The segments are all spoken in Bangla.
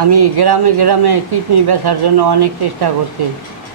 আমি গ্রামে গ্রামে কিডনি বেচার জন্য অনেক চেষ্টা করছি,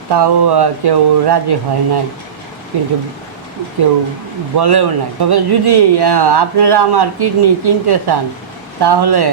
তাও কেউ রাজি হয় নাই, কিন্তু কেউ বলেও নাই। তবে যদি আপনারা আমার কিডনি কিনতে চান তাহলে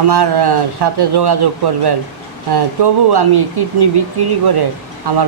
আমার সাথে যোগাযোগ করবেন। তবু আমি কিডনি বিক্রি করে আমার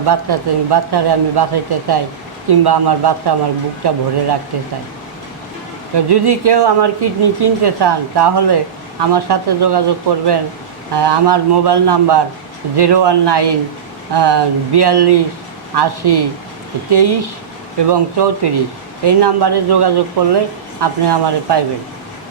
বাচ্চারে আমি বাঁচাইতে চাই, কিংবা আমার বাচ্চা আমার বুকটা ভরে রাখতে চাই। তো যদি কেউ আমার কিডনি কিনতে চান তাহলে আমার সাথে যোগাযোগ করবেন। আমার মোবাইল নাম্বার 019 42 80 23 এবং 34। এই নাম্বারে যোগাযোগ করলে আপনি আমারে পাইবেন।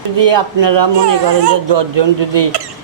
যদি আপনারা মনে করেন যে 10 জন যদি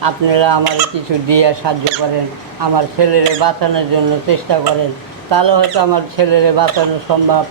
আপনারা আমার কিছু দিয়ে সাহায্য করেন, আমার ছেলেরে বাঁচানোর জন্য চেষ্টা করেন, তাহলে হয়তো আমার ছেলেরে বাঁচানো সম্ভব।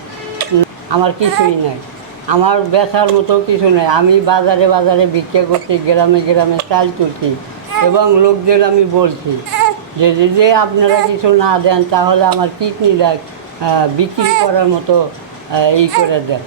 আমার কিছুই নাই, আমার বেচার মতো কিছু নেই। আমি বাজারে বাজারে ভিক্ষা করছি, গ্রামে গ্রামে চাল তুলছি, এবং লোকদের আমি বলছি যে যদি আপনারা কিছু না দেন তাহলে আমার কিডনিটা বিক্রি করার মতো ই করে দেন,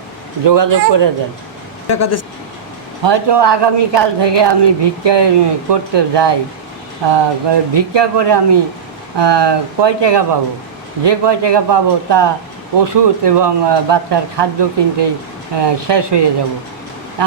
যোগাযোগ করে দেন। হয়তো আগামীকাল থেকে আমি ভিক্ষা করতে যাই। ভিক্ষা করে আমি কয় টাকা পাবো, যে কয় টাকা পাবো তা ওষুধ এবং বাচ্চার খাদ্য কিনতেই শেষ হয়ে যাব।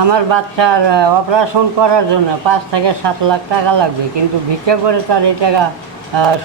আমার বাচ্চার অপারেশন করার জন্য 5 থেকে 7 লাখ টাকা লাগবে, কিন্তু ভিক্ষা করে তার এই টাকা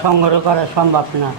সংগ্রহ করা সম্ভব না।